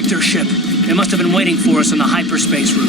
Victor's ship. They must have been waiting for us in the hyperspace room.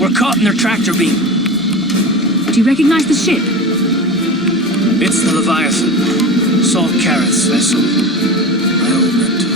We're caught in their tractor beam. Do you recognize the ship? It's the Leviathan. Saul Careth's vessel. My old mentor.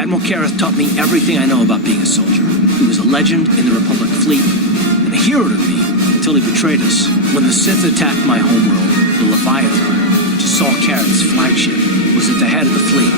Admiral Careth taught me everything I know about being a soldier. He was a legend in the Republic fleet, and a hero to me until he betrayed us. When the Sith attacked my homeworld, the Leviathan, which is Saul Careth's flagship, was at the head of the fleet.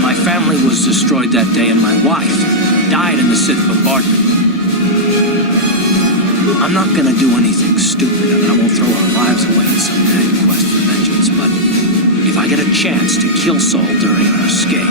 My family was destroyed that day, and my wife died in the Sith bombardment. I'm not gonna do anything stupid. I mean, I won't throw our lives away in some mad quest for vengeance, but if I get a chance to kill Saul during our escape,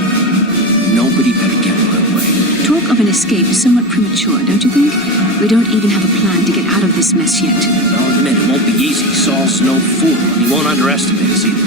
nobody better get in my way. Talk of an escape is somewhat premature, don't you think? We don't even have a plan to get out of this mess yet. I'll admit, it won't be easy. Saul's no fool, and he won't underestimate us either.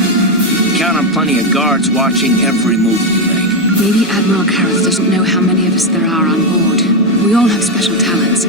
We count on plenty of guards watching every move we make. Maybe Admiral Careth doesn't know how many of us there are on board. We all have special talents.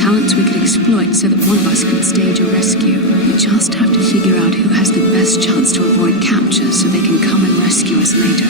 Talents we could exploit so that one of us could stage a rescue. We just have to figure out who has the best chance to avoid capture so they can come and rescue us later.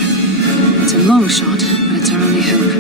It's a long shot, but it's our only hope.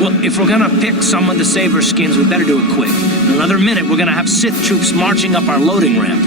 Well, if we're gonna pick someone to save our skins, we better do it quick. In another minute, we're gonna have Sith troops marching up our loading ramp.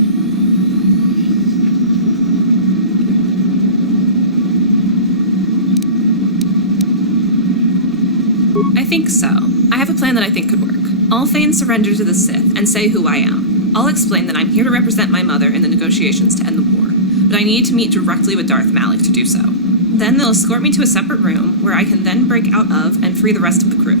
I think so. I have a plan that I think could work. I'll feign surrender to the Sith and say who I am. I'll explain that I'm here to represent my mother in the negotiations to end the war, but I need to meet directly with Darth Malak to do so. Then they'll escort me to a separate room where I can then break out of and free the rest of the crew.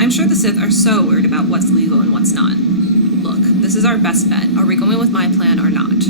I'm sure the Sith are so worried about what's legal and what's not. Look, this is our best bet. Are we going with my plan or not?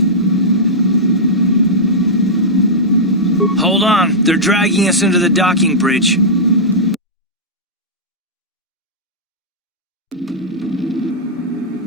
Hold on, they're dragging us into the docking bridge.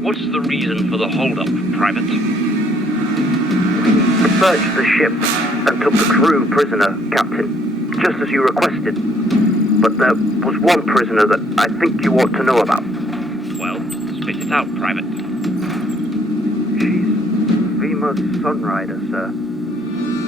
What's the reason for the hold-up, Private? We searched the ship and took the crew prisoner, Captain, just as you requested. But there was one prisoner that I think you ought to know about. Well, spit it out, Private. She's Vima's Sunrider, sir.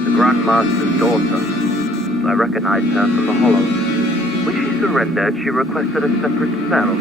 The Grand Master's daughter. I recognized her from the Hollow. When she surrendered, she requested a separate cell.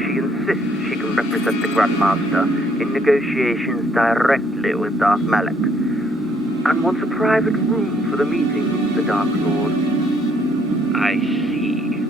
She insists she can represent the Grand Master in negotiations directly with Darth Malak, and wants a private room for the meeting with the Dark Lord. I see.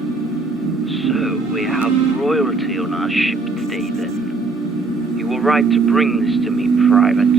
So, we have royalty on our ship today, then. You were right to bring this to me, Private.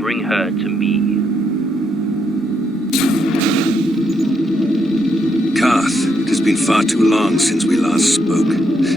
Bring her to me. Carth, it has been far too long since we last spoke.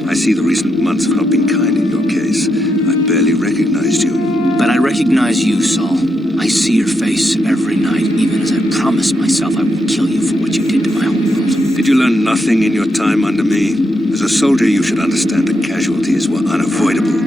I see the recent months have not been kind in your case. I barely recognized you. But I recognize you, Saul. I see your face every night, even as I promised myself I will kill you for what you did to my homeworld. Did you learn nothing in your time under me? As a soldier, you should understand that casualties were unavoidable.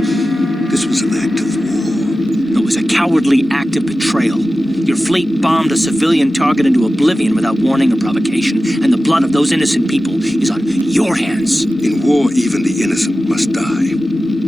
This was an act of war. It was a cowardly act of betrayal. Your fleet bombed a civilian target into oblivion without warning or provocation, and the blood of those innocent people is on your hands. In war, even the innocent must die.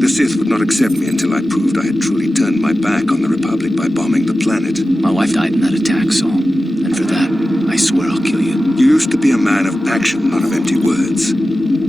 The Sith would not accept me until I proved I had truly turned my back on the Republic by bombing the planet. My wife died in that attack, Saul. And for that, I swear I'll kill you. You used to be a man of action, not of empty words.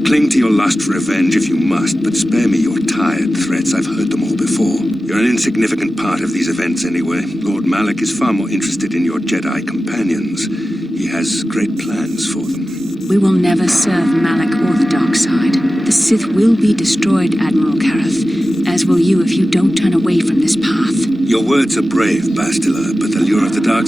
Cling to your lust for revenge if you must, but spare me your tired threats. I've heard them all before. You're an insignificant part of these events anyway. Lord Malak is far more interested in your Jedi companions. He has great plans for them. We will never serve Malak or the dark side. The Sith will be destroyed, Admiral Careth, as will you if you don't turn away from this path. Your words are brave, Bastila, but the lure of the dark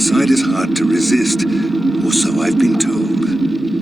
side is hard to resist. Or so I've been told.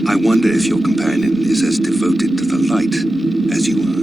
I wonder if your companion is as devoted to the light as you are.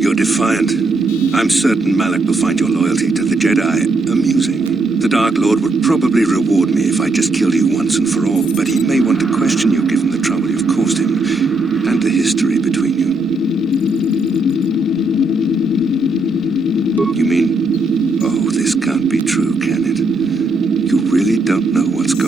You're defiant. I'm certain Malak will find your loyalty to the Jedi amusing. The Dark Lord would probably reward me if I just killed you once and for all, but he may want to question you given the trouble you've caused him, and the history between you.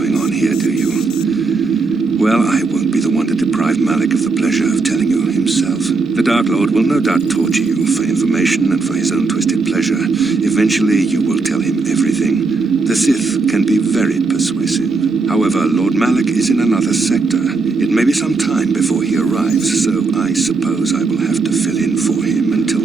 going on here, do you? Well, I won't be the one to deprive Malik of the pleasure of telling you himself. The Dark Lord will no doubt torture you for information and for his own twisted pleasure. Eventually, you will tell him everything. The Sith can be very persuasive. However, Lord Malik is in another sector. It may be some time before he arrives, so I suppose I will have to fill in for him until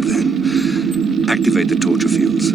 then. Activate the torture fields.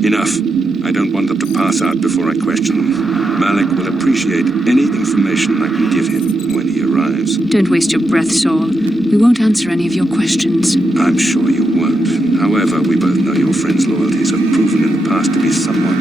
Enough. I don't want them to pass out before I question them. Malik will appreciate any information I can give him when he arrives. Don't waste your breath, Saul. We won't answer any of your questions. I'm sure you won't. However, we both know your friend's loyalties have proven in the past to be somewhat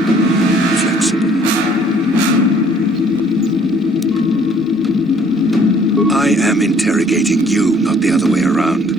flexible. I am interrogating you, not the other way around.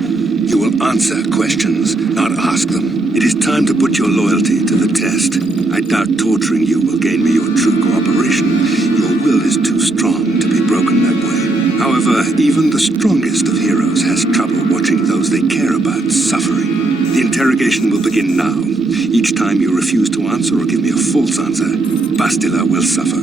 You will answer questions, not ask them. It is time to put your loyalty to the test. I doubt torturing you will gain me your true cooperation. Your will is too strong to be broken that way. However, even the strongest of heroes has trouble watching those they care about suffering. The interrogation will begin now. Each time you refuse to answer or give me a false answer, Bastila will suffer.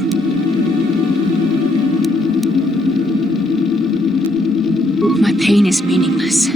My pain is meaningless.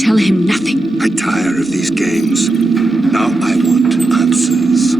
Tell him nothing. I tire of these games. Now I want answers.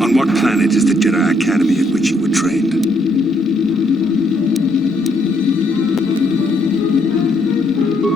On what planet is the Jedi Academy at which you were trained?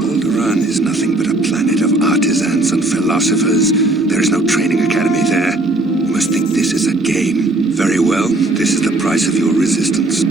Alderaan is nothing but a planet of artisans and philosophers. There is no training academy there. You must think this is a game. Very well, this is the price of your resistance.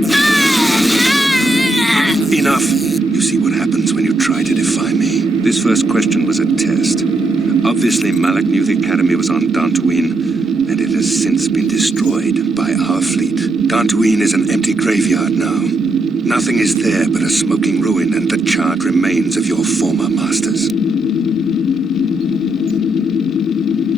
Enough! You see what happens when you try to defy me. This first question was a test. Obviously, Malik knew the Academy was on Dantooine, and it has since been destroyed by our fleet. Dantooine is an empty graveyard now. Nothing is there but a smoking ruin and the charred remains of your former masters.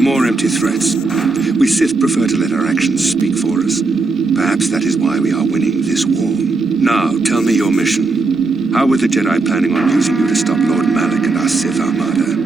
More empty threats. We Sith prefer to let our actions speak for us. Perhaps that is why we are winning this war. Now, tell me your mission. How were the Jedi planning on using you to stop Lord Malik and our Sith Armada?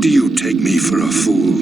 Do you take me for a fool?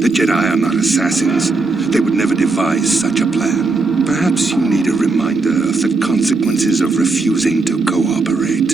The Jedi are not assassins. They would never devise such a plan. Perhaps you need a reminder of the consequences of refusing to cooperate.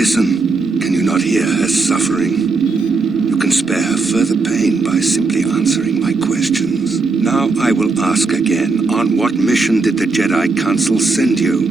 Listen, can you not hear her suffering? You can spare her further pain by simply answering my questions. Now I will ask again, on what mission did the Jedi Council send you?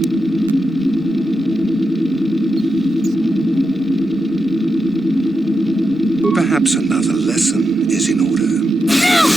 Perhaps another lesson is in order. No!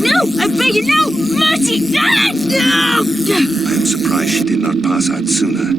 No! I beg you, no! Mercy! No! I am surprised she did not pass out sooner.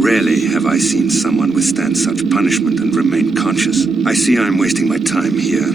Rarely have I seen someone withstand such punishment and remain conscious. I see I am wasting my time here.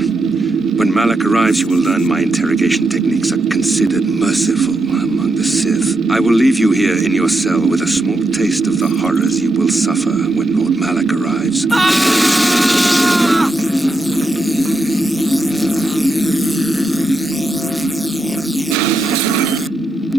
When Malik arrives, you will learn my interrogation techniques are considered merciful among the Sith. I will leave you here in your cell with a small taste of the horrors you will suffer when Lord Malik arrives.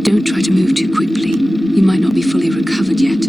Don't try to move too quickly. You might not be fully recovered yet.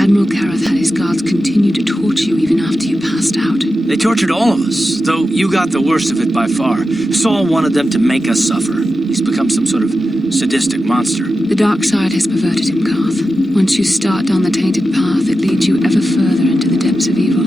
Admiral Karath had his guards continue to torture you even after you passed out. They tortured all of us, though you got the worst of it by far. Saul wanted them to make us suffer. He's become some sort of sadistic monster. The dark side has perverted him, Karth. Once you start down the tainted path, it leads you ever further into the depths of evil.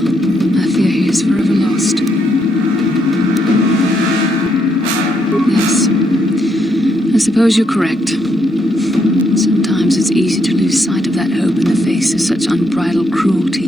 I fear he is forever lost. Yes. I suppose you're correct. Sometimes it's easy to lose sight of that hope in the face of such unbridled cruelty.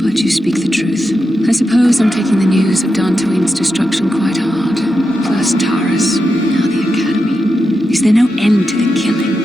But you speak the truth. I suppose I'm taking the news of Dantooine's destruction quite hard. First Taris, now the Academy. Is there no end to the killing?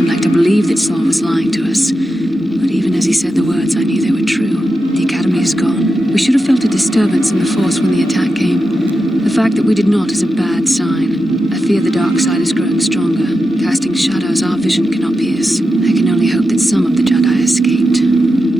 I'd like to believe that Saul was lying to us. But even as he said the words, I knew they were true. The Academy is gone. We should have felt a disturbance in the Force when the attack came. The fact that we did not is a bad sign. I fear the dark side is growing stronger, casting shadows our vision cannot pierce. I can only hope that some of the Jedi escaped.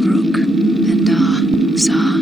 Rook, Endar, Zar.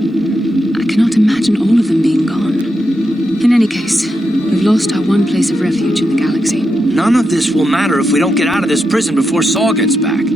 I cannot imagine all of them being gone. In any case, we've lost our one place of refuge in the galaxy. None of this will matter if we don't get out of this prison before Saul gets back.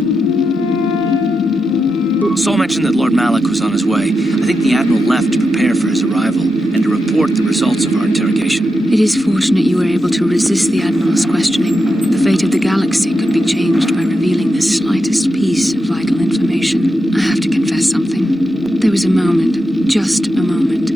Saul mentioned that Lord Malak was on his way. I think the Admiral left to prepare for his arrival and to report the results of our interrogation. It is fortunate you were able to resist the Admiral's questioning. The fate of the galaxy could be changed by revealing the slightest piece of vital information. I have to confess something. There was a moment, just a moment,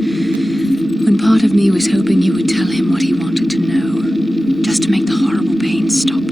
when part of me was hoping you would tell him what he wanted to know, just to make the horrible pain stop.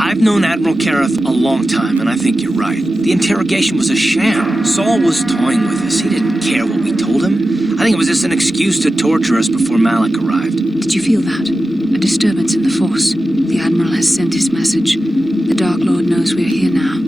I've known Admiral Kareth a long time, and I think you're right. The interrogation was a sham. Saul was toying with us. He didn't care what we told him. I think it was just an excuse to torture us before Malak arrived. Did you feel that? A disturbance in the Force. The Admiral has sent his message. The Dark Lord knows we're here now.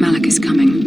Malak is coming.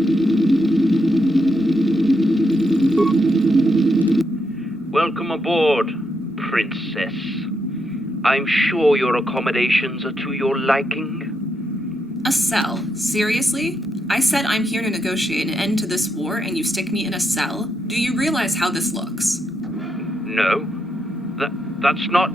Welcome aboard, Princess. I'm sure your accommodations are to your liking. A cell? Seriously? I said I'm here to negotiate an end to this war, and you stick me in a cell? Do you realize how this looks? No. That's not...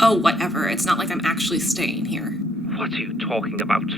Oh, whatever. It's not like I'm actually staying here. What are you talking about?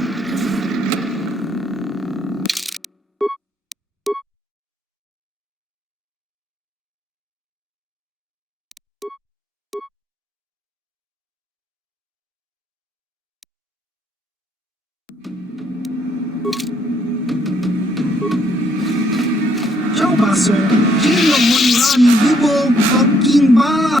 Ciao basso, chi non morirà ni bubo fucking ba.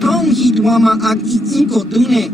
Tong hit wama ag inko tune.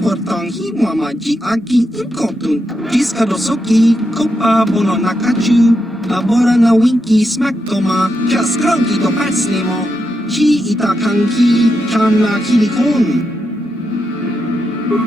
Portang hi wama ji agi inko tun. Jiska soki kopa bono nakachu. Labora na winki smack toma. Just cronky do patslemo. Chi ita kanki chan la kilikon.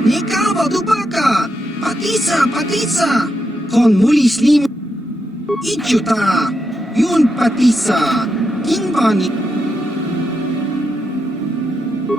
Nekava dubaka. Patisa. Kon muli slimo. Ichuta, yun patisa, kingbani.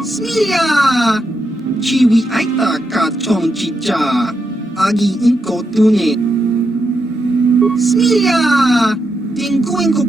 Smilya, chiwi aita ka chong chicha, agi inko tune. Smilya, tingkuin ko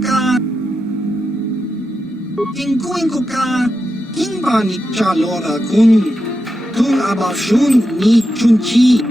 ka, kingbani cha lora kun, tung abashun ni chunchi.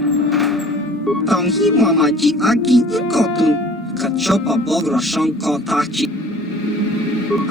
Tanghi mama ji agi inko tune. Kachopa bogro shanko tachi.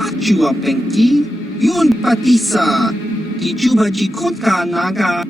Achua pengti, yun patisa, tijuba jikutka naga.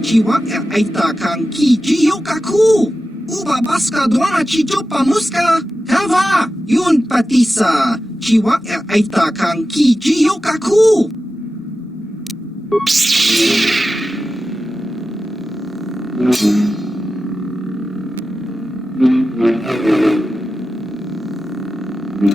Chiwa aita kanki jiyokaku. Uba baska dwana chichopa muska. Kava, yun patisa, chiwa aita kanki jiyokaku.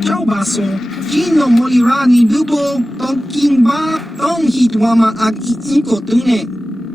Ciao basso, chi non morirà ni bubo, tonkin ba, tong hit wama ag inko tune.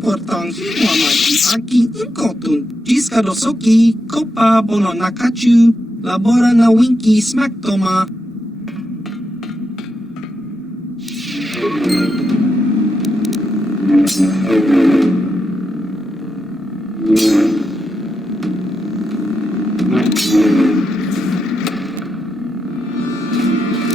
Portang hit wama agi inko tun. Jiska soki, kopa bono nakachu, labora na winki smack toma.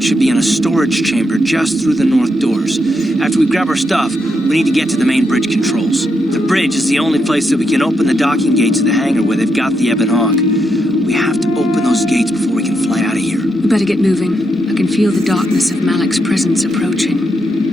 Should be in a storage chamber just through the north doors. After we grab our stuff, we need to get to the main bridge controls. The bridge is the only place that we can open the docking gates of the hangar where they've got the Ebon Hawk. We have to open those gates before we can fly out of here. We better get moving. I can feel the darkness of Malak's presence approaching,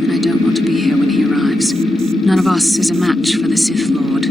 and I don't want to be here when he arrives. None of us is a match for the Sith Lord.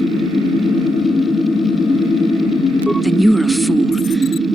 Then you are a fool.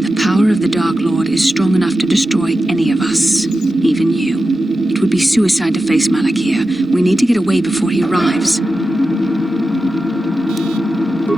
The power of the Dark Lord is strong enough to destroy any of us, even you. It would be suicide to face Malak here. We need to get away before he arrives.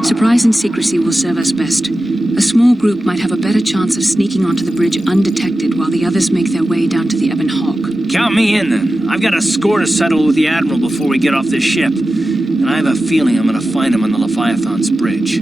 Surprise and secrecy will serve us best. A small group might have a better chance of sneaking onto the bridge undetected while the others make their way down to the Ebon Hawk. Count me in, then. I've got a score to settle with the Admiral before we get off this ship. And I have a feeling I'm going to find him on the Leviathan's bridge.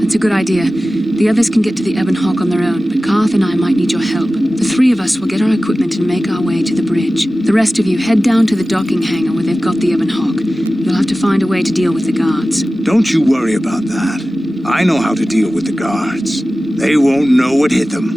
That's a good idea. The others can get to the Ebon Hawk on their own, but Karth and I might need your help. The three of us will get our equipment and make our way to the bridge. The rest of you head down to the docking hangar where they've got the Ebon Hawk. You'll have to find a way to deal with the guards. Don't you worry about that. I know how to deal with the guards. They won't know what hit them.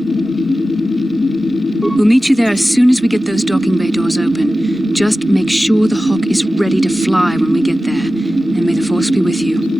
We'll meet you there as soon as we get those docking bay doors open. Just make sure the Hawk is ready to fly when we get there. And may the Force be with you.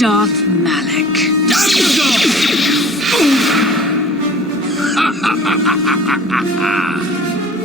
Darth Malak. Down you go!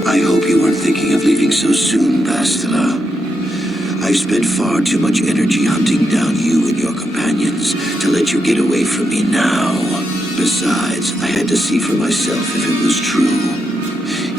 I hope you weren't thinking of leaving so soon, Bastila. I've spent far too much energy hunting down you and your companions to let you get away from me now. Besides, I had to see for myself if it was true.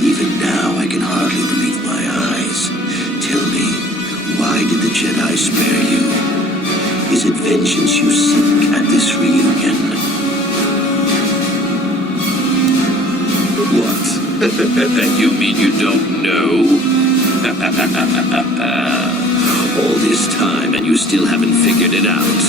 Even now, I can hardly believe my eyes. Tell me, why did the Jedi spare you? Is it vengeance you seek at this reunion? What? You mean you don't know? All this time and you still haven't figured it out.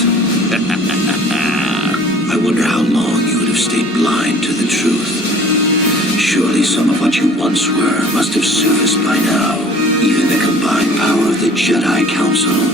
I wonder how long you would have stayed blind to the truth. Surely some of what you once were must have surfaced by now. Even the combined power of the Jedi Council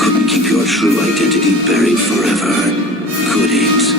couldn't keep your true identity buried forever, could it?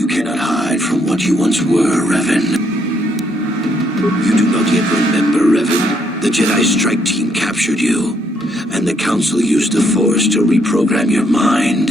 You cannot hide from what you once were, Revan. You do not yet remember, Revan. The Jedi Strike Team captured you, and the Council used the Force to reprogram your mind.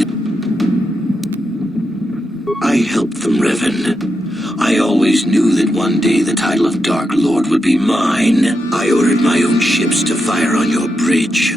I helped them, Revan. I always knew that one day the title of Dark Lord would be mine. I ordered my own ships to fire on your bridge.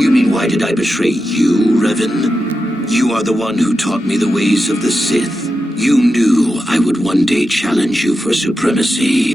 You mean, why did I betray you, Revan? You are the one who taught me the ways of the Sith. You knew I would one day challenge you for supremacy.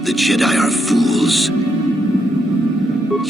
The Jedi are fools.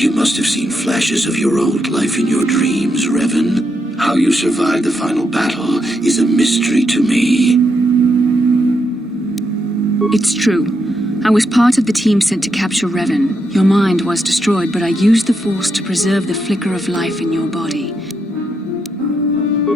You must have seen flashes of your old life in your dreams, Revan. How you survived the final battle is a mystery to me. It's true. I was part of the team sent to capture Revan. Your mind was destroyed, but I used the Force to preserve the flicker of life in your body.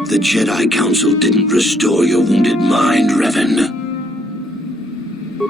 The Jedi Council didn't restore your wounded mind, Revan.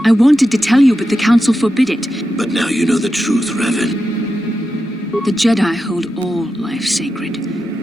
I wanted to tell you, but the Council forbid it. But now you know the truth, Revan. The Jedi hold all life sacred.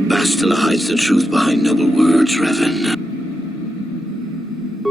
Bastila hides the truth behind noble words, Revan.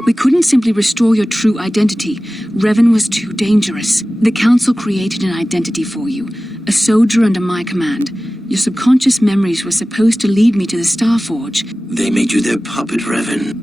We couldn't simply restore your true identity. Revan was too dangerous. The Council created an identity for you, a soldier under my command. Your subconscious memories were supposed to lead me to the Starforge. They made you their puppet, Revan.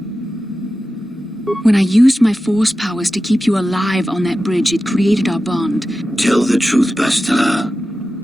When I used my Force powers to keep you alive on that bridge, it created our bond. Tell the truth, Bastila.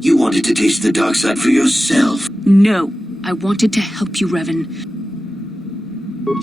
You wanted to taste the dark side for yourself. No, I wanted to help you, Revan.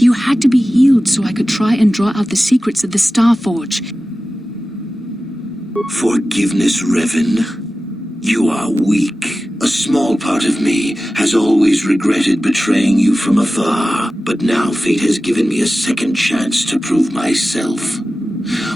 You had to be healed so I could try and draw out the secrets of the Starforge. Forgiveness, Revan. You are weak. A small part of me has always regretted betraying you from afar, but now fate has given me a second chance to prove myself.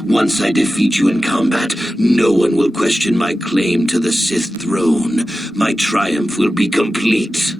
Once I defeat you in combat, no one will question my claim to the Sith throne. My triumph will be complete.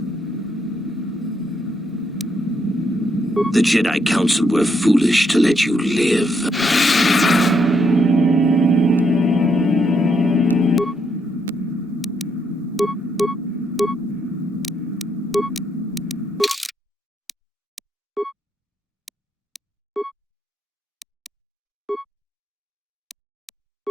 The Jedi Council were foolish to let you live.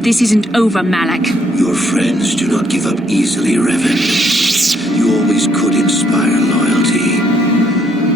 This isn't over, Malak. Your friends do not give up easily, Revan. You always could inspire loyalty.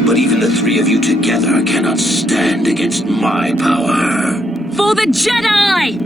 But even the three of you together cannot stand against my power. For the Jedi!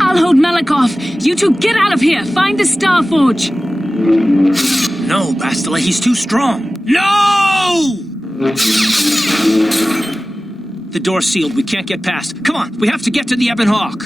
I'll hold Malak off. You two get out of here. Find the Starforge. No, Bastila, he's too strong. No! The door's sealed. We can't get past. Come on, we have to get to the Ebon Hawk.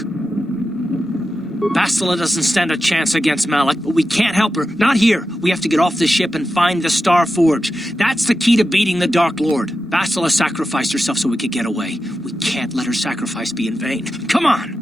Bastila doesn't stand a chance against Malak, but we can't help her. Not here. We have to get off the ship and find the Starforge. That's the key to beating the Dark Lord. Bastila sacrificed herself so we could get away. We can't let her sacrifice be in vain. Come on!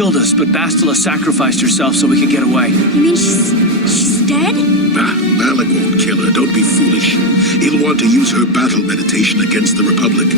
killed us, but Bastila sacrificed herself so we could get away. You mean she's dead? Bah, Malik won't kill her. Don't be foolish. He'll want to use her battle meditation against the Republic.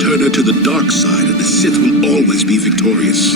Turn her to the dark side, and the Sith will always be victorious.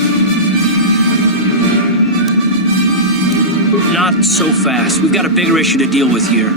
Not so fast. We've got a bigger issue to deal with here.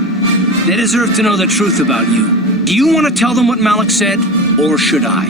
They deserve to know the truth about you. Do you want to tell them what Malik said, or should I?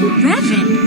Revan?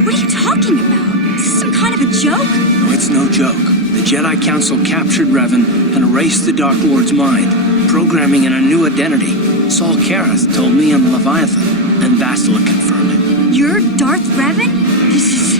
What are you talking about? Is this some kind of a joke? No, it's no joke. The Jedi Council captured Revan and erased the Dark Lord's mind, programming in a new identity. Saul Kareth told me on the Leviathan, and Bastila confirmed it. You're Darth Revan? This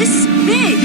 is big.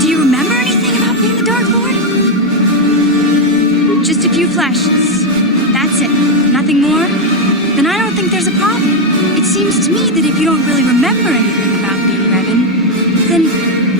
Do you remember anything about being the Dark Lord? Just a few flashes. That's it. Nothing more? Then I don't think there's a problem. It seems to me that if you don't really remember anything about being Revan, then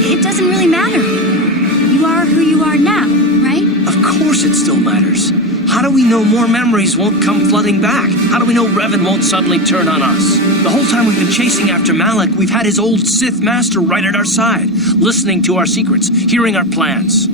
it doesn't really matter anymore. You are who you are now, right? Of course it still matters. How do we know more memories won't come flooding back? How do we know Revan won't suddenly turn on us? The whole time we've been chasing after Malik, we've had his old Sith master right at our side, listening to our secrets, hearing our plans.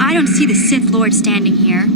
I don't see the Sith Lord standing here.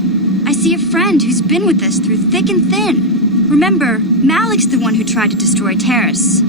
I see a friend who's been with us through thick and thin. Remember, Malik's the one who tried to destroy Terrace.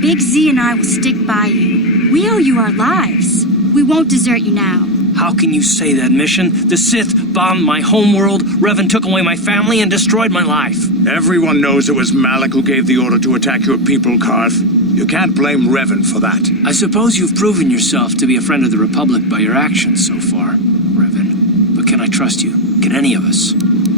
Big Z and I will stick by you. We owe you our lives. We won't desert you now. How can you say that, Mission? The Sith bombed my homeworld, Revan took away my family, and destroyed my life. Everyone knows it was Malik who gave the order to attack your people, Karth. You can't blame Revan for that. I suppose you've proven yourself to be a friend of the Republic by your actions so far, Revan. But can I trust you? Can any of us?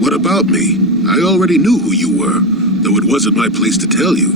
What about me? I already knew who you were, though it wasn't my place to tell you.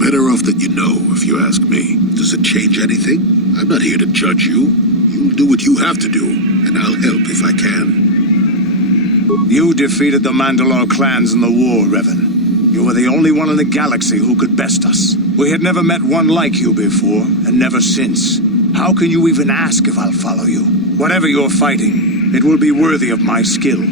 Better off that you know, if you ask me. Does it change anything? I'm not here to judge you. You'll do what you have to do, and I'll help if I can. You defeated the Mandalore clans in the war, Revan. You were the only one in the galaxy who could best us. We had never met one like you before, and never since. How can you even ask if I'll follow you? Whatever you're fighting, it will be worthy of my skill.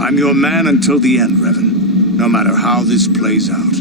I'm your man until the end, Revan, no matter how this plays out.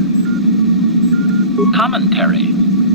Commentary.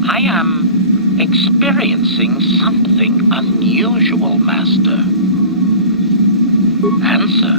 I am experiencing something unusual, Master. Answer.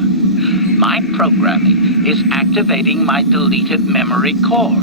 My programming is activating my deleted memory core.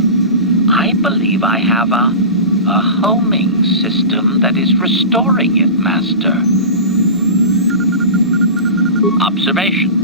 I believe I have a homing system that is restoring it, Master. Observation.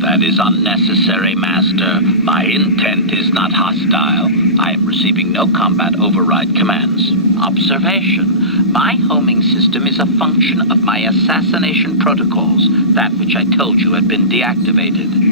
That is unnecessary, Master. My intent is not hostile. I am receiving no combat override commands. Observation. My homing system is a function of my assassination protocols, that which I told you had been deactivated.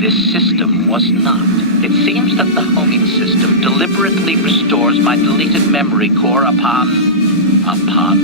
This system was not. It seems that the homing system deliberately restores my deleted memory core upon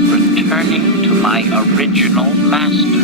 returning to my original master.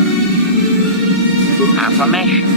Affirmation.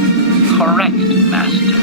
Correct, Master.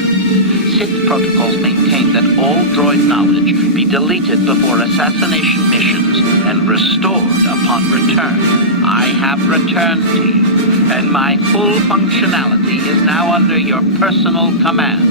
Sith protocols maintain that all droid knowledge be deleted before assassination missions and restored upon return. I have returned to you, and my full functionality is now under your personal command.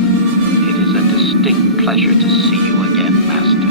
It is a distinct pleasure to see you again, Master.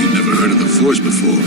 You've never heard of the Force before.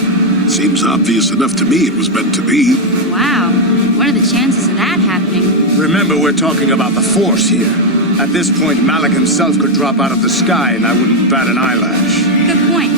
Seems obvious enough to me it was meant to be. Wow. What are the chances of that happening? Remember, we're talking about the Force here. At this point, Malik himself could drop out of the sky and I wouldn't bat an eyelash. Good point.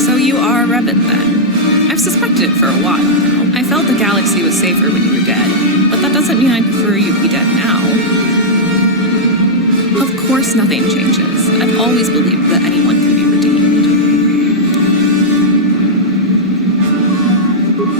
So you are Revan, then? I've suspected it for a while now. I felt the galaxy was safer when you were dead, but that doesn't mean I prefer you to be dead now. Of course nothing changes. I've always believed that anyone can be redeemed.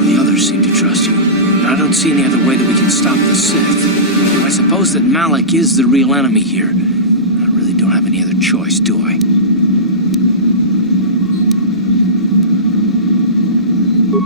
The others seem to trust you, and I don't see any other way that we can stop the Sith. I suppose that Malik is the real enemy here. I really don't have any other choice, do I?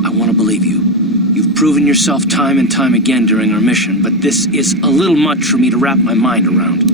I want to believe you. You've proven yourself time and time again during our mission, but this is a little much for me to wrap my mind around.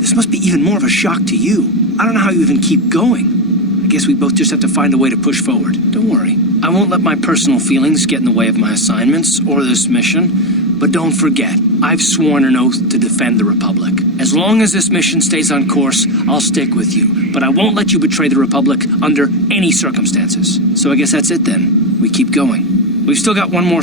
This must be even more of a shock to you. I don't know how you even keep going. I guess we both just have to find a way to push forward. Don't worry. I won't let my personal feelings get in the way of my assignments or this mission. But don't forget, I've sworn an oath to defend the Republic. As long as this mission stays on course, I'll stick with you. But I won't let you betray the Republic under any circumstances. So I guess that's it then. We keep going. We've still got one more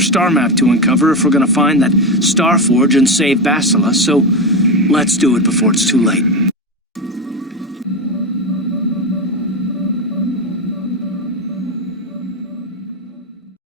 star map to uncover if we're gonna find that Starforge and save Bastila, so let's do it before it's too late.